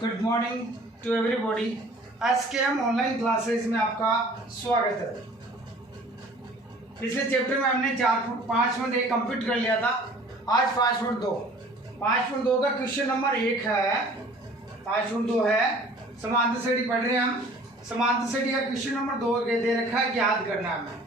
Good morning to everybody. आज के हम ऑनलाइन क्लासेस में आपका स्वागत है। पिछले चैप्टर में हमने 5.1 कंप्लीट कर लिया था। आज 5.2 का क्वेश्चन नंबर 1 है। 5.2 है समांतर श्रेणी पढ़ रहे हैं हम। समांतर श्रेणी का क्वेश्चन नंबर 2 दे रखा है, ज्ञात करना है हमें।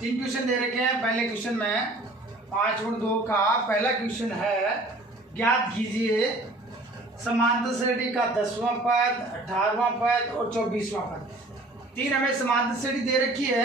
3 क्वेश्चन दे रखे हैं। पहले क्वेश्चन में 5.2 का पहला क्वेश्चन है, ज्ञात कीजिए समांतर श्रेणी का 10वां पद, 18वां पद और 24वां पद। 3 हमें समांतर श्रेणी दे रखी है।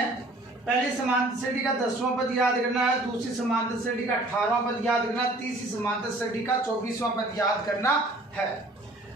पहली समांतर श्रेणी का 10वां पद याद करना है, दूसरी समांतर श्रेणी का 18वां पद याद करना है, तीसरी समांतर श्रेणी का 24वां पद याद करना है।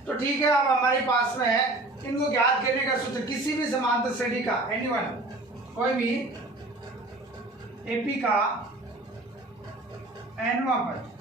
तो ठीक है, अब हमारे पास में है इनको याद करने का सूत्र। किसी भी समांतर श्रेणी का एनीवन, कोई भी एपी का nवां पद,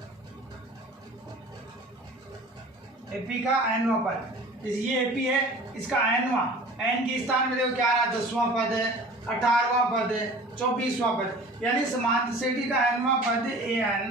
एपी का nवां पद, ये एपी है, इसका nवां, n के स्थान में देखो क्या रहा, 10वां पद है, 18वां पद है, 24वां पद, यानी समांतर श्रेणी का nवां पद an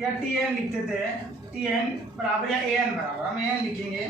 या tn लिखते थे। tn बराबर या an बराबर, हम an लिखेंगे।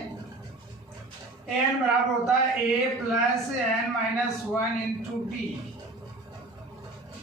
an बराबर होता है a plus n minus 1 into T.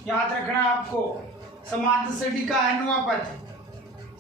याद रखना आपको, समांतर श्रेणी का nवां पद,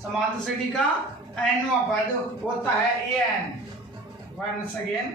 समांतर श्रेणी का nवां पद होता है an। वंस अगेन,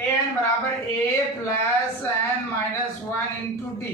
an बराबर a plus n minus 1 into T.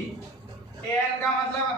an का मतलब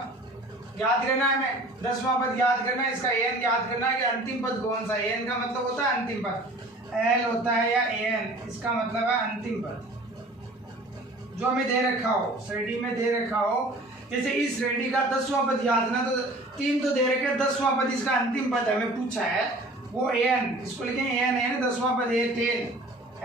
याद करना है हमें, 10वां पद याद करना है, इसका an याद करना है कि अंतिम पद कौन सा है। an का मतलब होता है अंतिम पद, l होता है या an, इसका मतलब है अंतिम पद जो हमें दे रखा हो, श्रेणी में दे रखा हो। जैसे इस श्रेणी का 10वां पद याद ना, तो 3 तो दे रखे, 10वां पद इसका अंतिम पद हमें पूछा है, वो an, इसको लिखेंगे an है ना, 10वां पद a 10,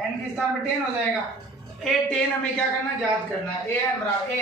n के स्थान पर 10 हो जाएगा। a 10 हमें क्या करना है, याद करना है। an बराबर a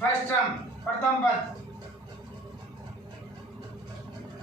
फर्स्ट टर्म, प्रथम पद,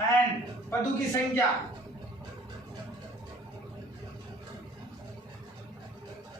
n पदों की संख्या,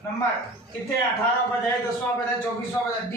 नंबर कितने, 18वां पद है, 10वां पद है, 24वां पद है, d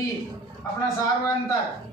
अपना सार्वंतर।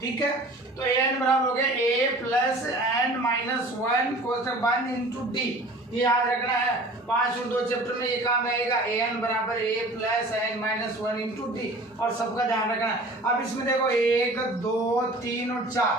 ठीक है, तो an बराबर हो गया a प्लस n माइनस 1 कोष्ठक 1 इंटू डी। ये याद रखना है। 5.2 चैप्टर में ये काम रहेगा, an बराबर a plus n minus 1 into D, और सबका ध्यान रखना है। अब इसमें देखो 1 2 3 और 4,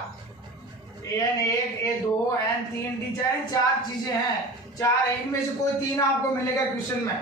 an 1 a 2 n 3 d 4 चीजें हैं, 4 है, इनमें से कोई 3 आपको मिलेगा क्वेश्चन में,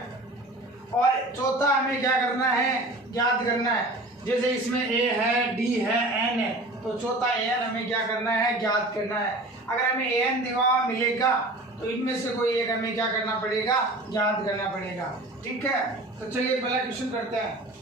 और चौथा हमें क्या करना है, याद करना है। जैसे इसमें a है, d है, n है, तो चौथा an हमें क्या करना है, याद करना है। अगर हमें an दिया मिलेगा तो इनमें से कोई एक हमें क्या करना पड़ेगा, याद करना पड़ेगा। ठीक है, तो चलिए पहला क्वेश्चन करते हैं।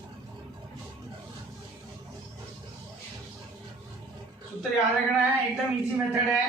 सूत्र याद रखना है, एकदम इजी मेथड है,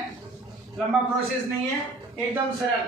लंबा प्रोसेस नहीं है, एकदम सरल।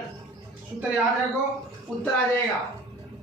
सूत्र याद रखो, उत्तर आ जाएगा।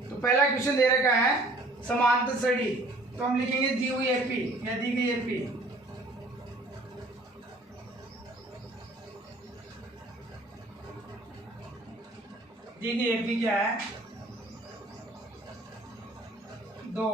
तो पहला क्वेश्चन दे रखा है समांतर श्रेणी, तो हम लिखेंगे दी हुई एपी या दी गई एपी, दी गई एपी क्या है, 2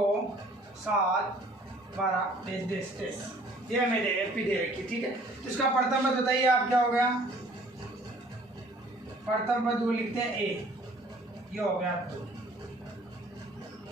7 12 10 ये हमें एपी दे रखी। ठीक है, तो इसका प्रथम पद बताइए आप, क्या हो गया, प्रथम पद वो लिखते हैं a, ये हो गया 2।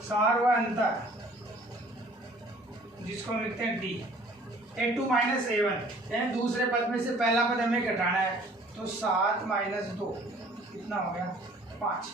सार्वंतर जिसको हम लिखते हैं d, a2 माइनस a1, यानी दूसरे पद में से पहला पद हमें घटाना है, तो 7 माइनस 2 कितना हो गया, 5।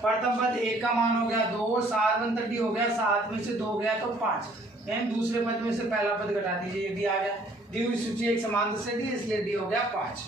प्रथम पद a का मान हो गया 2, सार्वंतर d हो गया, 7 में से 2 गया तो 5, यानी दूसरे पद में से पहला पद घटा दीजिए, ये d आ गया। दी हुई सूची एक समांतर श्रेणी, इसलिए d हो गया 5।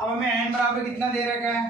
अब हमें n बराबर कितना दे रखा है,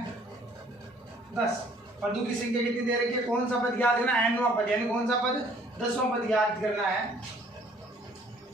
10। पदों की संख्या कितनी दे रखी है, कौन सा पद याद करना है, nवां पद, यानी कौन सा पद, 10वां पद याद करना है।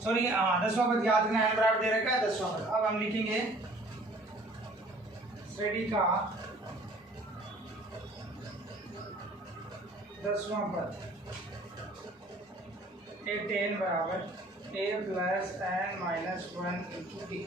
सॉरी, 10वां पद याद करना है, n बराबर दे रखा है 10वां पद। अब हम लिखेंगे श्रेणी का 10वां पद, a 10 बराबर a plus n minus 1 into D.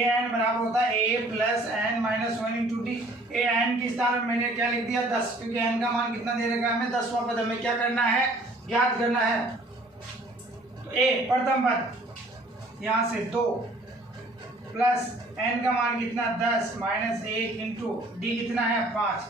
an बराबर होता है a plus n minus 1 into D. an के स्थान में मैंने क्या लिख दिया, 10, क्योंकि n का मान कितना दे रखा है हमें, 10वां पद हमें क्या करना है, याद करना है। तो a प्रथम पद, यहाँ से 2 प्लस n का मान कितना 10 माइनस 1 इंटू डी कितना है 5,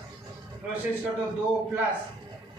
प्रोसेस कर दो 2 प्लस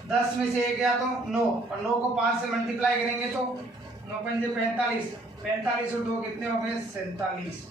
10 में से 1 गया तो 9 और 9 को 5 से मल्टीप्लाई करेंगे तो 9 पंजे 45, 45 और 2 कितने हो गए 47।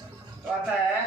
तो आता है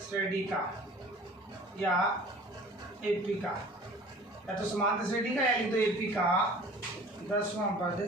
श्रेणी का या एपी का, या तो समांतर श्रेणी का या लिख दो एपी का 10वां पद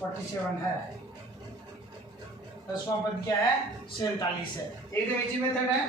47 है। 10वां पद क्या है 47 है। एकदम इजी मेथड है,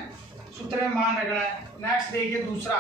सूत्र में मान रखना है। नेक्स्ट देखिए दूसरा,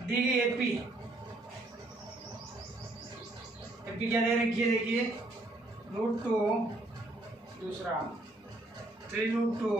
दी गई एपी, एपी क्या दे रखी है देखिए √2, दूसरा 3√2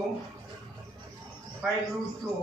5√2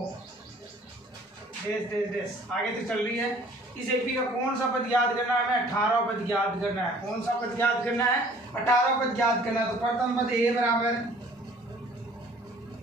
देश आगे तो चल रही है। इस एपी का कौन सा पद याद करना है, हमें 18 पद याद करना है। कौन सा पद याद करना है 18 पद याद करना है। तो प्रथम पद a बराबर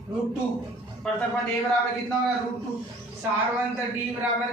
√2, प्रथम पद a बराबर कितना होगा √2, सारवंत d बराबर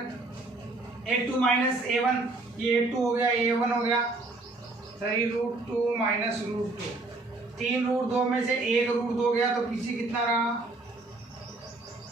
a2 माइनस a1, ये a2 हो गया a1 हो गया सही, √2 माइनस √2, 3√2 में से 1√2 गया तो पीछे कितना रहा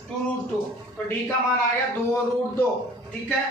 2√2, तो d का मान आ गया 2√2। ठीक है,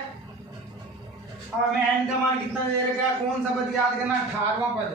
अब हमें n का मान कितना दे रखा है, कौन सा पद याद करना 18वां पद,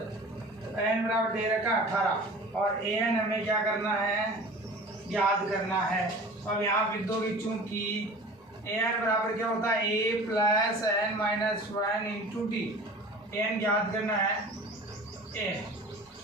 तो n बराबर दे रखा 18 और an हमें क्या करना है याद करना है। अब यहाँ लिख दोगे चूंकि an बराबर क्या होता है a plus n minus 1 into D, n याद करना है a,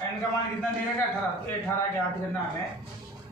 n का मान कितना दे रखा 18, 18 याद करना हमें।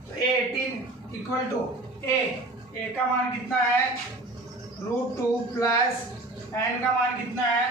तो a 18 इक्वल टू a का मान कितना है √2 प्लस n का मान कितना है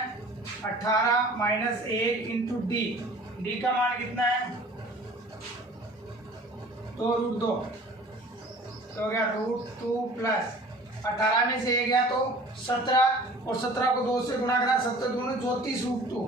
18 माइनस 1 इंटू डी का मान कितना है 2√2, तो हो गया √2 प्लस 18 में से 1 गया तो 17 और 17 को 2 से गुणा करा 17 दूनी 34 √2,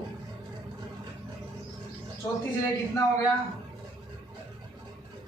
34 से कितना हो गया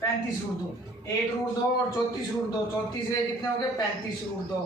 35 √2, 1√2 और 34 √2, 34 से कितने हो गए 35 √2।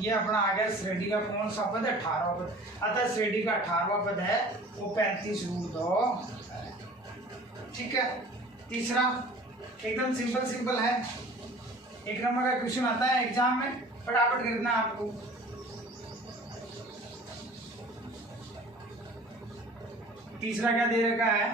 ये अपना आ गया श्रेणी का कौन सा पद है 18वां पद। अतः श्रेणी का 18वां पद है वो 35 √2। ठीक है, तीसरा एकदम सिंपल है, 1 नंबर का क्वेश्चन आता है एग्जाम में, फटाफट करना है आपको। तीसरा क्या दे रखा है,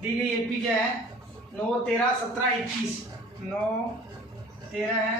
दी गई एपी क्या है 9 13 17 21, 9 13 है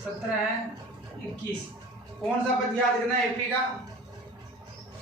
17 है 21। कौन सा पद याद करना है एपी का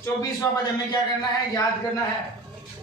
24वां पद हमें क्या करना है याद करना है।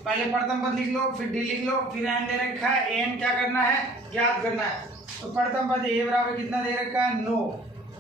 पहले प्रथम पद लिख लो, फिर डी लिख लो, फिर एन दे रखा है, एन क्या करना है याद करना है। तो प्रथम पद ए बराबर कितना दे रखा है 9,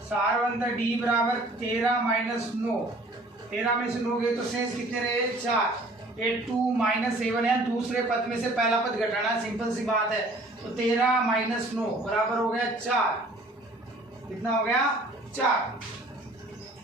सारवंत डी बराबर 13 माइनस 9, 13 में से 9 गए तो शेष कितने रहे 4, a2 माइनस a1 है, दूसरे पद में से पहला पद घटाना, सिंपल सी बात है। तो 13 माइनस 9 बराबर हो गया 4, कितना हो गया 4।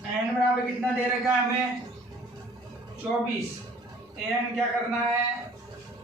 एन बराबर कितना दे रखा है हमें 24, एन क्या करना है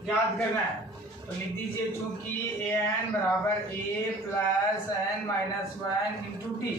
याद करना है। तो लिख दीजिए चूंकि एन बराबर a plus n minus 1 into t,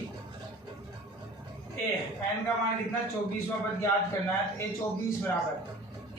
n का मान कितना 24वां पद याद करना है। तो ए 24 बराबर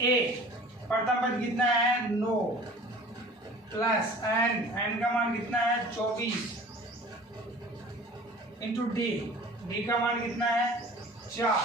ए प्रथम पद कितना है 9 प्लस एन का मान कितना है 24 इंटू डी का मान कितना है 4,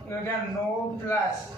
तो क्या 9 प्लस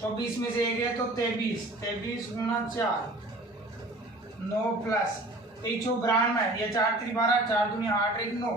24 में से 1 है तो 23 गुना 4, 9 प्लस 192, ये 4 3 12, 4 दूनी 8 1 9,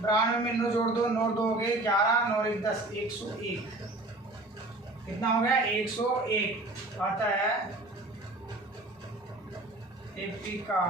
92 में 9 जोड़ दो, 9 2 हो गए 11, 9 1 10, 101। कितना हो गया 101। आता है एपी का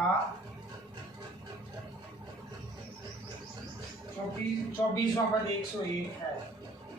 24वां पद 101 है।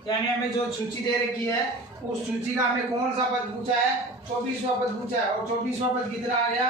यानी हमें जो सूची दे रखी है उस सूची का हमें कौन सा पद पूछा है 24वां पद पूछा है, और 24वां पद कितना आ गया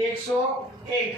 101।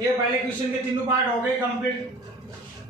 ये पहले क्वेश्चन के तीनों पार्ट हो गए कंप्लीट।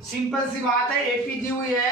सिंपल सी बात है, एपी दी हुई है,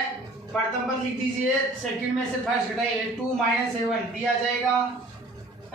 प्रथम पद लिख दीजिए, सेकंड में से फर्स्ट घटाइए, a2 माइनस a1 दिया जाएगा,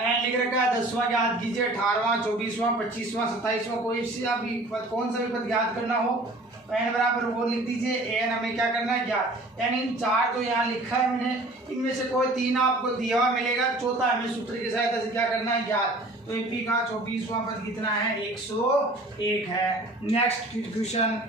एन लिख रखा है 10वां ज्ञात कीजिए, 18वां, 24वां, 25वां, 27वां, कोई सी भी पद, कौन सा भी पद ज्ञात करना हो तो एन बराबर वो लिख दीजिए। एन हमें क्या करना है ज्ञात, यानी इन 4 जो यहाँ लिखा है मैंने, इनमें से कोई 3 आपको दिया हुआ मिलेगा, चौथा हमें सूत्र की सहायता से क्या करना है ज्ञात। तो एपी का 24वां पद कितना है 101 है। नेक्स्ट क्वेश्चन,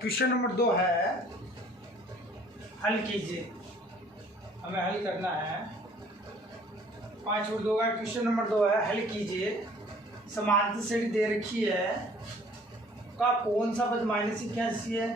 क्वेश्चन नंबर 2 है, हल कीजिए, हमें हल करना है। 5 और 2 का क्वेश्चन नंबर 2 है, हल कीजिए। समांतर श्रेणी दे रखी है का कौन सा पद -81 है,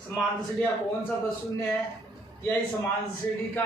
समांतर श्रेणी का कौन सा पद 0 है, या इस समांतर श्रेणी का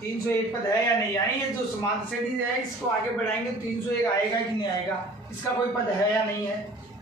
301 पद है या नहीं, यानी ये जो समांतर श्रेणी है इसको आगे बढ़ाएंगे 301 आएगा कि नहीं आएगा, इसका कोई पद है या नहीं है,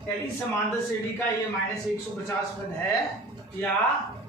यानी समांतर श्रेणी का ये -150 पद है या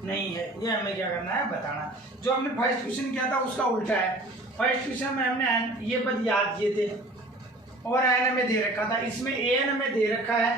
नहीं है, ये हमें क्या करना है बताना। जो हमने फर्स्ट क्वेश्चन किया था उसका उल्टा है। फर्स्ट क्वेश्चन में हमने ये पद याद किए थे और एन हमें दे रखा था, इसमें एन हमें दे रखा है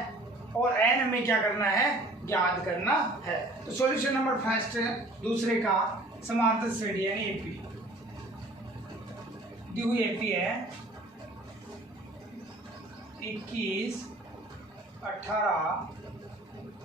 और एन हमें क्या करना है ज्ञात करना है। तो सॉल्यूशन नंबर फर्स्ट दूसरे का समांतर श्रेणी यानी एपी दी हुई एपी है 21, 18,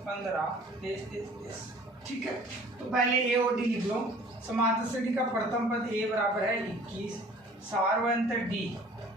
15, 23, ठीक है। तो पहले ए और डी लिख लो। समांतर श्रेणी का प्रथम पद ए बराबर है 21, सार्वंतर D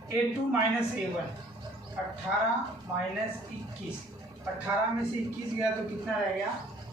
A2 minus A1, 18 minus 21, 18 में से 21 गया तो कितना रह गया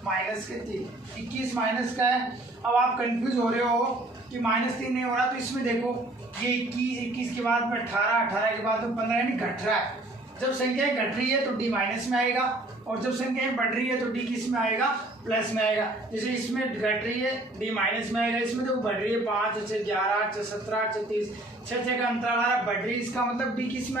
-3, 21 माइनस का है। अब आप कंफ्यूज हो रहे हो कि -3 नहीं हो रहा, तो इसमें देखो ये 21 के बाद में 18 के बाद में 15 यानी घट रहा है। जब संख्याएं घट रही है तो डी माइनस में आएगा और जब संख्याएं बढ़ रही है तो डी किस में आएगा प्लस में आएगा। जैसे इसमें घट रही है डी माइनस में आएगा, इसमें तो बढ़ रही है 5, 6, 11, 6, 17, 30, 6 का अंतराल आ रहा बढ़ रही है, इसका मतलब डी किस में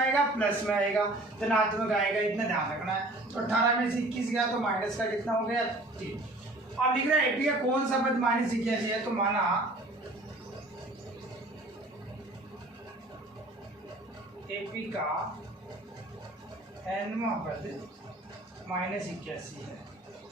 आएगा प्लस में आएगा, धनात्मक आएगा, इतना ध्यान रखना है। तो 18 में से 21 गया तो माइनस का कितना हो गया 3। अब लिख रहा है एपी का कौन सा पद -81 है, तो माना एपी का एनवां पद -81 है,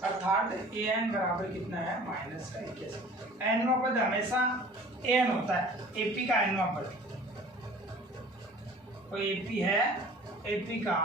अर्थात ए एन बराबर कितना है -81। एनवां पद हमेशा एन होता है, एपी का एनवां पद, तो एपी है, एपी का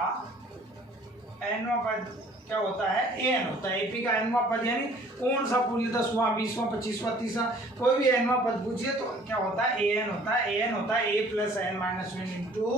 एनवां पद क्या होता है एन होता है। एपी का एनवां पद यानी कौन सा पूछिए 10वां 20वां 25वां 30वां कोई भी एनवां पद पूछिए तो क्या होता है ए एन होता है। ए एन होता है a plus n minus 1 into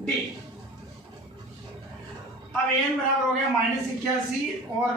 d. अब एन बराबर हो गया -81 और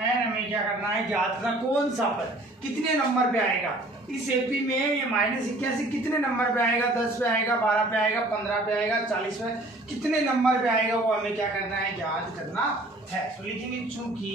एन हमें क्या करना है ज्ञात करना कौन सा पद कितने नंबर पे आएगा। इस एपी में ये -81 कितने नंबर पे आएगा, 10 पे आएगा, 12 पे आएगा, 15 पे आएगा, 40 पे, कितने नंबर पे आएगा वो हमें क्या करना है ज्ञात करना है। तो लिखेंगे चूंकि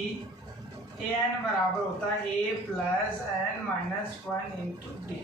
एन बराबर होता है a plus n minus 1 into d,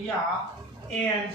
या एन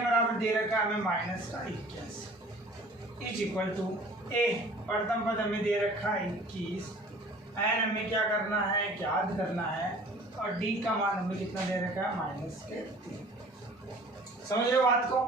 बराबर दे रखा है हमें -81 इज इक्वल टू ए प्रथम पद हमें दे रखा है 21, एन हमें क्या करना है ज्ञात करना है और डी का मान हमें कितना दे रखा है -3। समझ रहे हो बात को।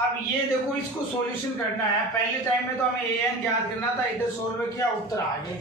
अब ये देखो इसको सॉल्यूशन करना है। पहले टाइम में तो हमें ए एन ज्ञात करना था, इधर सोल्व किया उत्तर आ गए,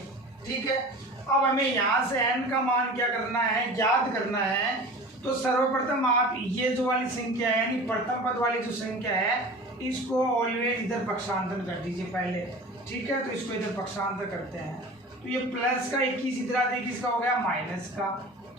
ठीक है। अब हमें यहाँ से एन का मान क्या करना है ज्ञात करना है। तो सर्वप्रथम आप ये जो वाली संख्या है यानी प्रथम पद वाली जो संख्या है इसको ऑलवेज इधर पक्षांतर कर दीजिए पहले, ठीक है। तो इसको इधर पक्षांतर करते हैं तो ये प्लस का 21 इधर आते 21 का हो गया माइनस का,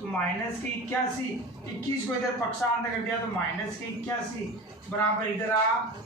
तो माइनस के 81, 21 को इधर पक्षांतर कर दिया तो माइनस के 81 बराबर इधर आप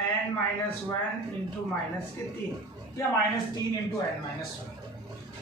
n माइनस 1 इंटू -3 या -3 इंटू n माइनस 1।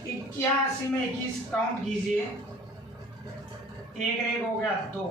81 में 21 काउंट कीजिए, एक रेख हो गया 2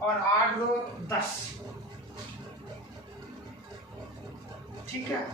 और 8 2 10, ठीक है।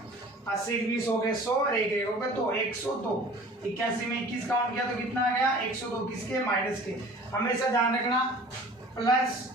80 20 हो गए 100 और एक हो गया तो 102। 81 में 21 काउंट किया तो कितना आ गया 102, किसके माइनस के। हमेशा ध्यान रखना प्लस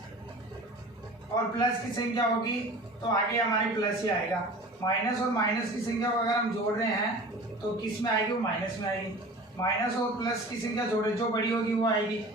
और प्लस की संख्या होगी तो आगे हमारी प्लस ही आएगा। माइनस और माइनस की संख्या को अगर हम जोड़ रहे हैं तो किस में आएगी वो माइनस में आएगी। माइनस और प्लस की संख्या जोड़े जो बड़ी होगी वो आएगी,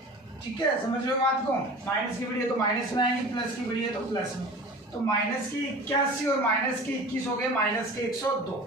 ठीक है। समझ लो बात को। माइनस की बड़ी है तो माइनस में आएगी, प्लस की बड़ी है तो प्लस में। तो माइनस की 81 और माइनस के 21 हो गए -102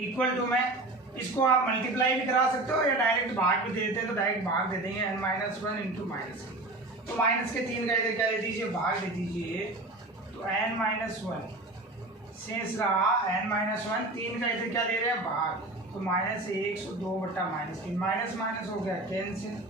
इक्वल टू में इसको आप मल्टीप्लाई भी करा सकते हो या डायरेक्ट भाग भी दे देते हैं तो डायरेक्ट भाग दे देंगे n-1 इंटू माइनस के। तो माइनस के 3 का इधर क्या दे दीजिए, भाग दे दीजिए। तो n-1 शेष रहा n-1, 3 का इधर क्या दे रहे हैं, भाग। तो -102/-3, माइनस माइनस हो गया कैंसिल,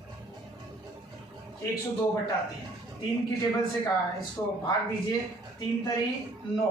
102/3। 3 की टेबल से कहा इसको भाग दीजिए, 3 तरी 9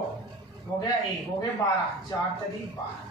हो गया, 1 हो गया 12, 4 तरी 12।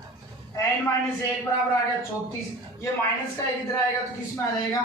n-1 बराबर आ गया 34। ये माइनस का एक इधर आएगा तो किस में आ जाएगा,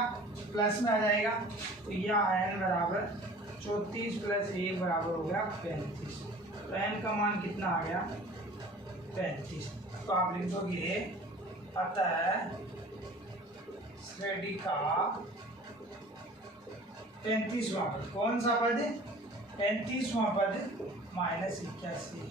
प्लस में आ जाएगा। तो यह n बराबर 34 + 1 बराबर हो गया 35। तो n का मान कितना आ गया, 35। तो आप लिख दोगे अतः श्रेणी का 35वां पद, कौन सा पद, 35वां पद -81 है।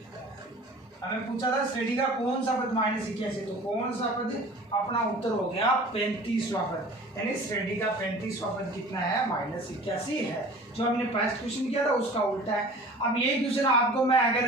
हमें पूछा था श्रेणी का कौन सा पद -81, तो कौन सा पद, अपना उत्तर हो गया 35वां पद। यानी श्रेणी का 35वां पद कितना है, -81 है। जो हमने फर्स्ट क्वेश्चन किया था उसका उल्टा है। अब ये क्वेश्चन आपको मैं अगर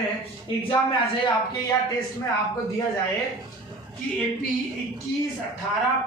एग्जाम में आ जाए आपके या टेस्ट में आपको दिया जाए कि एपी 21, 18,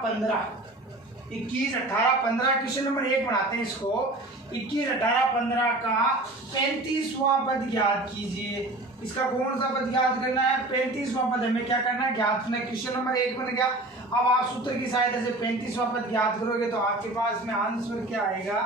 15 क्वेश्चन नंबर 1 बनाते हैं इसको। 21, 18, 15 का 35वां पद ज्ञात कीजिए। इसका कौन सा पद ज्ञात करना है, 35वां पद हमें क्या करना है, ज्ञात करना। क्वेश्चन नंबर 1 बन गया। अब आप सूत्र की सहायता से 35वां पद ज्ञात करोगे तो आपके पास में आंसर क्या आएगा,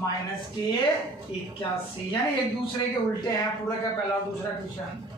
-81। यानी एक दूसरे के उल्टे हैं पूरा का पहला और दूसरा क्वेश्चन।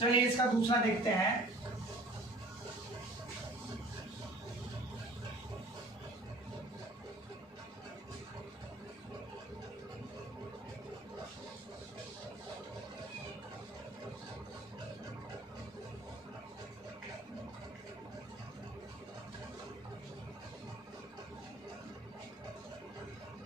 चलिए इसका दूसरा देखते हैं।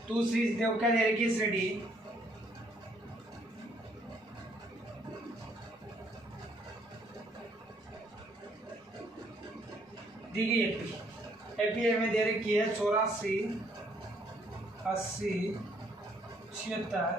दूसरी देखो क्या दे रखी है श्रेणी, दी गई एपी हमें दे रखी है 84, 80, 76,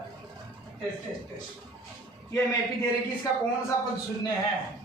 ये हमें एपी दे रखी है। इसका कौन सा पद शून्य है,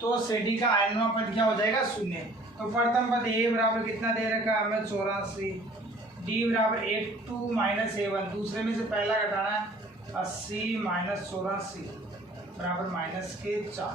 तो श्रेणी का n वां पद क्या हो जाएगा, शून्य। तो प्रथम पद a बराबर कितना दे रखा है हमें, 84, d बराबर 82 - a1, दूसरे में से पहला घटाना है, 80 - 84 बराबर -4।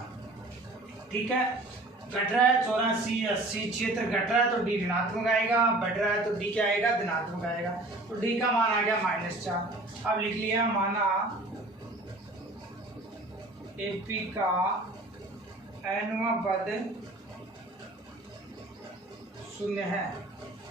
ठीक है, घट रहा है 84, 80, 76 घट रहा है तो d ऋणात्मक आएगा, बढ़ रहा है तो d क्या आएगा, धनात्मक आएगा। तो d का मान आ गया -4। अब लिख लिया, माना एपी का n वां पद शून्य है।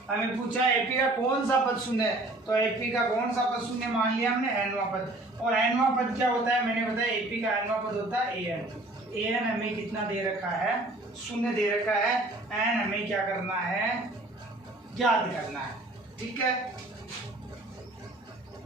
हमें पूछा एपी का कौन सा पद शून्य है, तो एपी का कौन सा पद शून्य मान लिया हमने, n वां पद। और n वां पद क्या होता है, मैंने बताया एपी का n वां पद होता है an हमें कितना दे रखा है, शून्य दे रखा है। n हमें क्या करना है, ज्ञात करना है। ठीक है,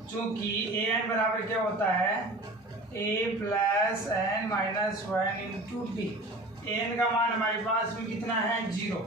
जो कि an बराबर क्या होता है, a + n-1 into d। an का मान हमारे पास में कितना है, 0।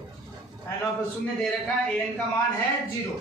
n पर शून्य दे रखा है, an का मान है 0।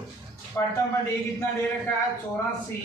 प्रथम पद a कितना दे रखा है, 84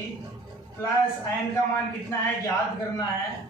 प्लस n का मान कितना है, ज्ञात करना है,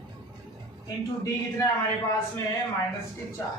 इंटू d कितना है हमारे पास में है, -4।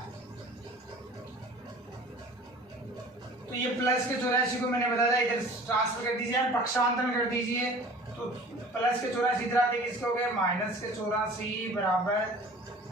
तो ये प्लस के 84 को मैंने बताया था इधर ट्रांसफर कर दीजिए, पक्षांतरण कर दीजिए। तो प्लस के 84 इधर आते किसके हो गए, -84 बराबर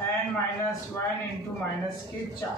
n-1 इंटू -4।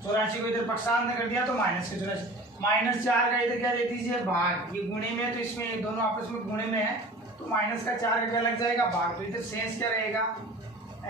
84 को इधर पक्षांतर कर दिया तो -4 का इधर क्या दे दीजिए, भाग। ये गुणे में है तो इसमें ये दोनों आपस में गुणे में है तो -4 का क्या लग जाएगा, भाग। तो इधर शेष क्या रहेगा,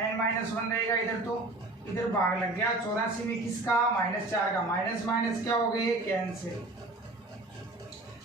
n-1 रहेगा इधर, तो इधर भाग लग गया। 84 में किसका, -4 का, माइनस क्या हो गए, कैंसिल।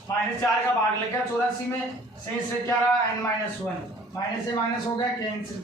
-4 का भाग लग गया 84 में, शेष से क्या रहा, n-1, माइनस से माइनस हो गया कैंसिल।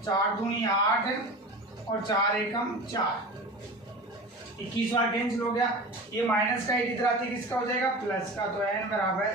4 दूनी 8 और 4 एकम 4, 21 बार कैंसिल हो गया। ये माइनस का एक इधर आती है किसका हो जाएगा, प्लस का। तो n बराबर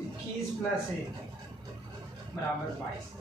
21 + 1 बराबर 22।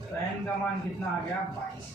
तो n का मान कितना आ गया, 22।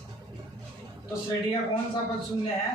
तो श्रेणी का कौन सा पद शून्य है,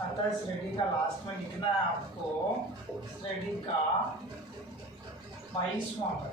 अतः श्रेणी का लास्ट में लिखना है आपको, श्रेणी का 22वां पद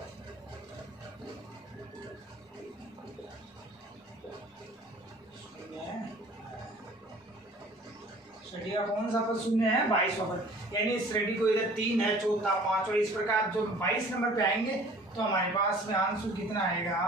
श्रेणी का कौन सा पद शून्य है? 22वां पद। यानी श्रेणी को इधर 3 है, चौथा, पांचवा, इस प्रकार जो 22 नंबर पे आएंगे तो हमारे पास में आंसर कितना आएगा?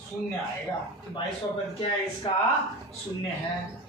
शून्य आएगा। तो 22वां पद क्या है? इसका शून्य है।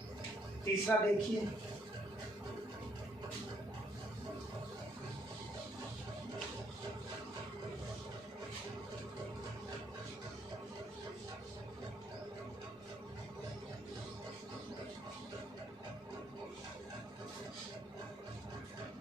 तीसरा देखिए,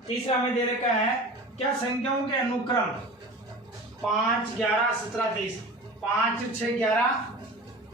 तीसरा में दे रखा है क्या? संख्याओं के अनुक्रम 5, 11, 17, 23, 5, 6, 11,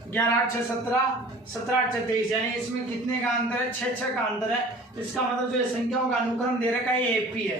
11, 6, 17, 17, 6, 23, यानी इसमें कितने का अंतर है? 6 का अंतर है। इसका मतलब जो संख्याओं का अनुक्रम दे रखा है ये एपी है।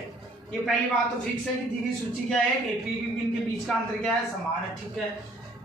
ये पहली बात तो फिक्स है कि दी गई सूची क्या है? एपी। इनके बीच का अंतर क्या है? समान है, ठीक है।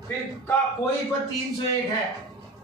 फिर का कोई पद 301 है।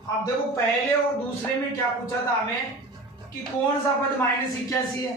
अब देखो पहले और दूसरे में क्या पूछा था हमें कि कौन सा पद -81 है,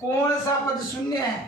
कौन सा पद शून्य है।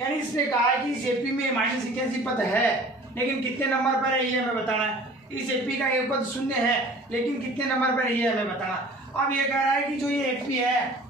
यानी इसने कहा है कि इस एपी में -81 पद है, लेकिन कितने नंबर पर है ये हमें बताना है। इस एपी का एक पद शून्य है, लेकिन कितने नंबर पर है ये हमें बताना। अब ये कह रहा है कि जो ये एपी है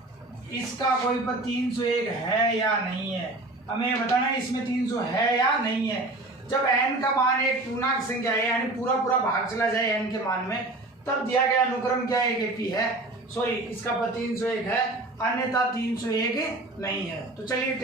इसका कोई पद 301 है या नहीं है, हमें बताना है इसमें 300 है या नहीं है। जब n का मान एक पूर्णांक संख्या है, यानी पूरा भाग चला जाए n के मान में, तब दिया गया अनुक्रम क्या है? एक एपी है। सॉरी, इसका पद 301 है, अन्यथा 301 नहीं है। तो चलिए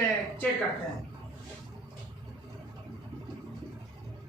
चेक करते हैं।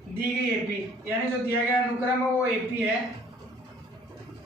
दी गई एपी, यानी जो दिया गया अनुक्रम है वो एपी है।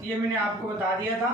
ये मैंने आपको बता दिया था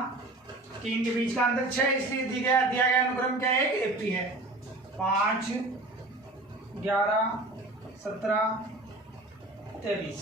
कि इनके बीच का अंतर 6, इसलिए दिया गया अनुक्रम क्या है? एपी है। 5, 11, 17, 23।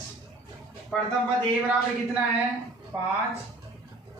प्रथम पद ए बराबर कितना है? 5।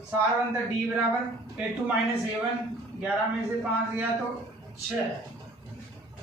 सारवंतर डी बराबर A2 - A1, 11 में से 5 गया तो 6।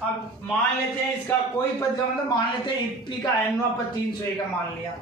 अब मान लेते हैं इसका कोई पद का मतलब मान लेते हैं एपी का nवां पद 301 का मान लिया।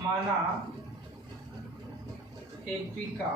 माना एपी का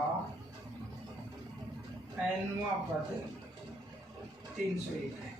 nवां पद 301 है।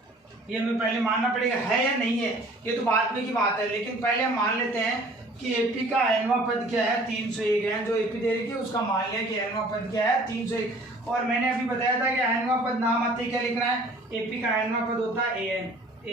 ये हमें पहले मानना पड़ेगा है या नहीं है, ये तो बाद में की बात है। लेकिन पहले हम मान लेते हैं कि एपी का nवां पद क्या है? 301 है। जो एपी दे रही थी उसका मान लिया कि nवां पद क्या है? 301। और मैंने अभी बताया था कि nवां पद नाम आते क्या लिखना है? एपी का nवां पद होता है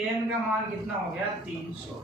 an का मान कितना हो गया? 300।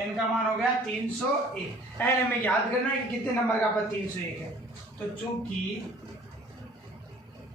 n का मान हो गया 301। n हमें याद करना है कि कितने नंबर का पद 301 है। तो चूंकि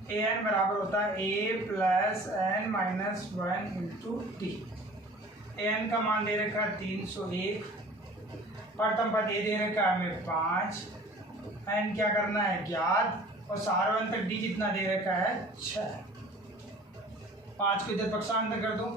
an बराबर होता है a + n - 1 × t। n का मान दे रखा है 301, प्रथम पद ए दे रखा है हमें 5, n क्या करना है? ज्ञात, और सारवंतर डी कितना दे रखा है? 6। 5 को इधर पक्षांतर कर दो,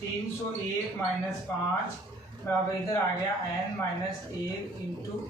301 - 5 बराबर इधर आ गया n - 1 ×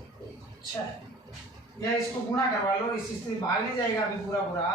6। या इसको गुणा करवा लो, इस स्थिति भाग नहीं जाएगा अभी पूरा,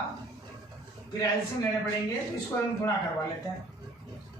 फिर एलसीएम लेने पड़ेंगे। तो इसको हम गुणा करवा लेते हैं।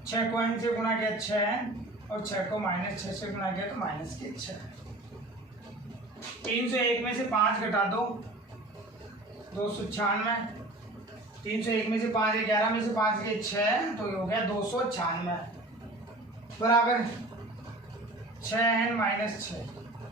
6 को n से गुणा किया 6n, और 6 को -6 से गुणा किया तो -6। 301 में से 5 घटा दो, 296। 301 में से 5 है 11 में से 5 गए 6, तो ये हो गया 296 बराबर 6n - 6।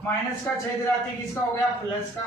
माइनस का 6 इधर आती है, किसका हो गया? प्लस का।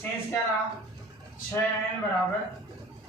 शेष क्या रहा? 6n बराबर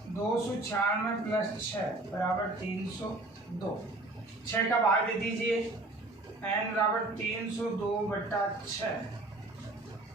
296 + 6 बराबर 302। 6 का भाग दे दीजिए, n बराबर 302/6।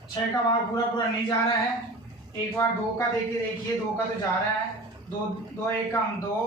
6 का भाग पूरा नहीं जा रहा है, एक बार 2 का देखिए 2 का तो जा रहा है। 2 1 कम 2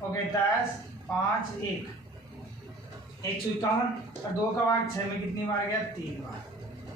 हो गए 10, 5 1, 151। और 2 का भाग 6 में कितनी बार गया? 3 बार।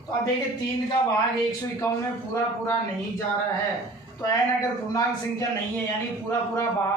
तो अब देखिए 3 का भाग 151 में पूरा नहीं जा रहा है। तो n अगर पूर्णांक संख्या नहीं है, यानी पूरा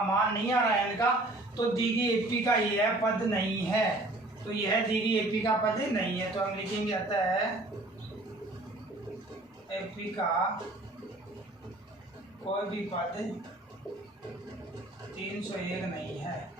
मान नहीं आ रहा है n का, तो दी गई एपी का यह पद नहीं है। तो यह दी गई एपी का पद नहीं है। तो हम लिखेंगे अतः एपी का कोई भी पद 301 नहीं है,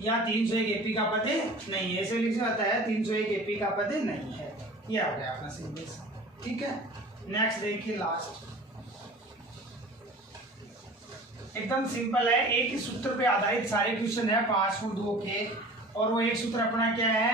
या 301 एपी का पद नहीं है। ऐसे लिख सकता है 301 एपी का पद नहीं है। ये आ गया अपना सिंपल सा, ठीक है। नेक्स्ट देखिए, लास्ट एकदम सिंपल है, एक ही सूत्र पे आधारित सारे क्वेश्चन है 5 × 2 के। और वो एक सूत्र अपना क्या है?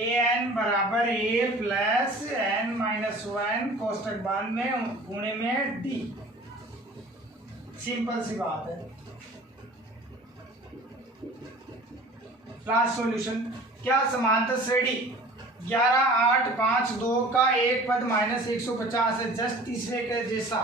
ए एन बराबर a plus n minus one कोष्टक बंद में गुणे में डी। सिंपल सी बात है। लास्ट सॉल्यूशन, क्या समांतर श्रेणी 11, 8, 5, 2 का एक पद माइनस 150 है जस्ट तीसरे के जैसा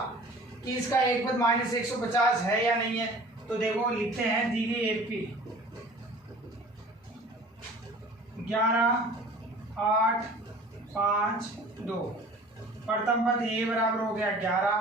कि इसका एक पद माइनस 150 है या नहीं है? तो देखो लिखते हैं, दी गई एपी 11, 8, 5, 2, प्रथम पद ए बराबर हो गया 11,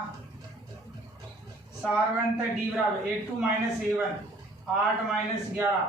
सारवंत डी बराबर A2 minus A1 8 minus 11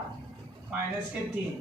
minus के 3,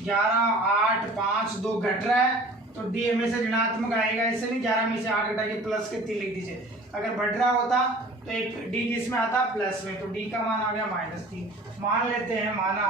11, 8, 5, 2 घट रहा है तो डी हमेशा ऋणात्मक आएगा, ऐसे नहीं 11 में से 8 घटा के प्लस के 3 लिख दीजिए। अगर बढ़ रहा होता तो एक डी किस में आता? प्लस में, तो डी का मान आ गया -3। मान लेते हैं, माना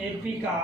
एपी का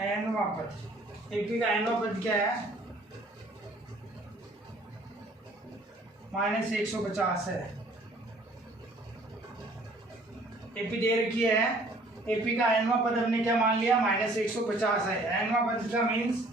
एनवा पद, एपी का एनवा पद क्या है? -150 है। एपी दे रखी है, एपी का एनवा पद हमने क्या मान लिया? -150 है। एनवा पद का मीन्स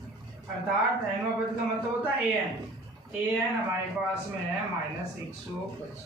अर्थात एनवा पद का मतलब होता है एन। एन हमारे पास में है -150,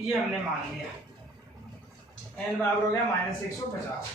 ये हमने मान लिया। एन बराबर हो गया -150।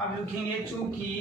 अब लिखेंगे चूंकि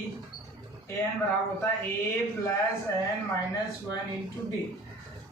एन बराबर होता है a plus n minus 1 into d.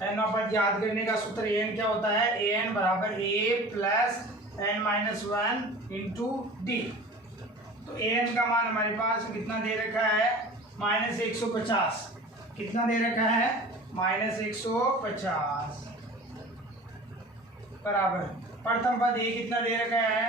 N पद याद करने का सूत्र एन क्या होता है? एन बराबर a plus n minus 1 into d. तो एन का मान हमारे पास कितना दे रखा है? -150। कितना दे रखा है? -150 बराबर प्रथम पद ए कितना दे रखा है?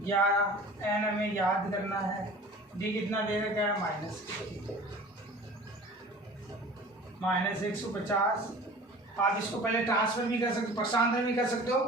11। एन हमें याद करना है। डी कितना दे रखा है? -150। आप इसको पहले ट्रांसफर भी कर सकते हो, पक्षांतर भी कर सकते हो।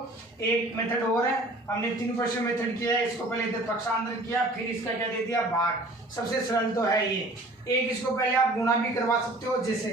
एक मेथड और है, हमने 3% मेथड किया है, इसको पहले इधर पक्षांतर किया, फिर इसका क्या दे दिया? भाग। सबसे सरल तो है ये। एक इसको पहले आप गुणा भी करवा सकते हो, जैसे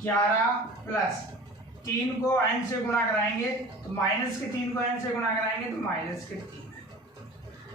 11 प्लस 3 को n से गुणा कराएंगे तो माइनस के 3 को n से गुणा कराएंगे तो माइनस के 3,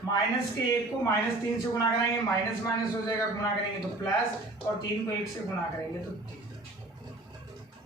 माइनस के 1 को -3 से गुणा कराएंगे, माइनस माइनस हो जाएगा, गुणा करेंगे तो प्लस, और 3 को 1 से गुणा करेंगे तो 3।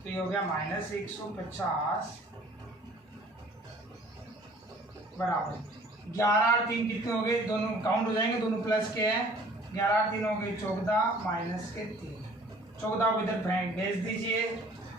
तो ये हो गया -150 बराबर 11 और 3 कितने हो गए? दोनों काउंट हो जाएंगे, दोनों प्लस के हैं। 11 और 3 हो गए 14 माइनस के 3। 14 को इधर भेज दीजिए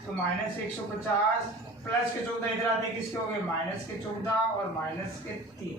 तो -150 प्लस के 14 इधर आते किसके हो गए? माइनस के 14 और माइनस के 3।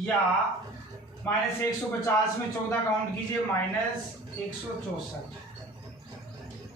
या -150 में 14 काउंट कीजिए, -164,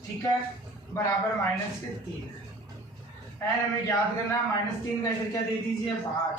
ठीक है, बराबर माइनस के 3। एन हमें याद करना है, -3 का इधर क्या दे दीजिए? भाग,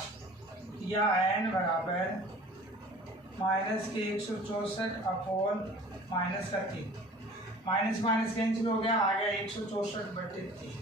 या एन बराबर माइनस के 164 अपॉन माइनस का 3। माइनस माइनस कैंसिल हो गया, आ गया 164/3।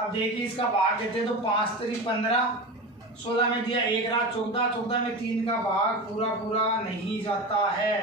अब देखिए इसका भाग देते हैं तो 5 3 15, 16 में दिया 1 रहा 14, 14 में 3 का भाग पूरा पूरा नहीं जाता है,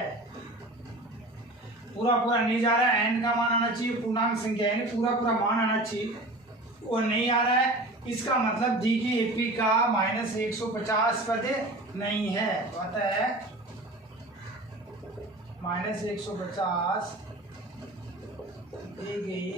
पूरा पूरा नहीं जा रहा है। एन का मान आना चाहिए, पूर्णांक संख्या यानी पूरा पूरा मान आना चाहिए, वो नहीं आ रहा है। इसका मतलब दी गई एपी का -150 पद नहीं है। तो आता है -150 दी गई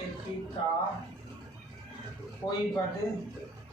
एपी का कोई पद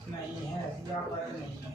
नहीं है, या पद नहीं है।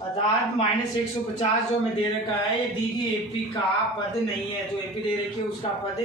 अर्थात -150 जो हमें दे रखा है, ये दी गई एपी का पद नहीं है। जो एपी दे रखी है उसका पद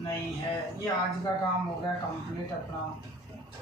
नहीं है। ये आज का काम हो गया कंप्लीट अपना।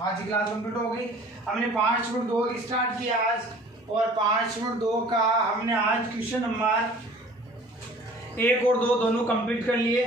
आज की क्लास कंप्लीट हो गई। हमने 5.2 स्टार्ट किया आज, और 5.2 का हमने आज क्वेश्चन नंबर 1 और 2 दोनों कंप्लीट कर लिए।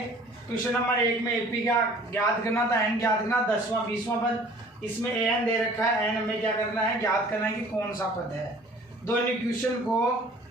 क्वेश्चन नंबर 1 में एपी का ज्ञात करना था, एन ज्ञात करना, 10वां 20वां पद। इसमें एन दे रखा है, एन हमें क्या करना है? ज्ञात करना है कि कौन सा पद है। दोनों क्वेश्चन को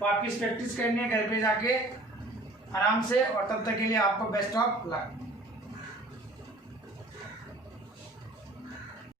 वापस प्रैक्टिस करनी है घर पे जाके आराम से, और तब तक के लिए आपको बेस्ट ऑफ लक।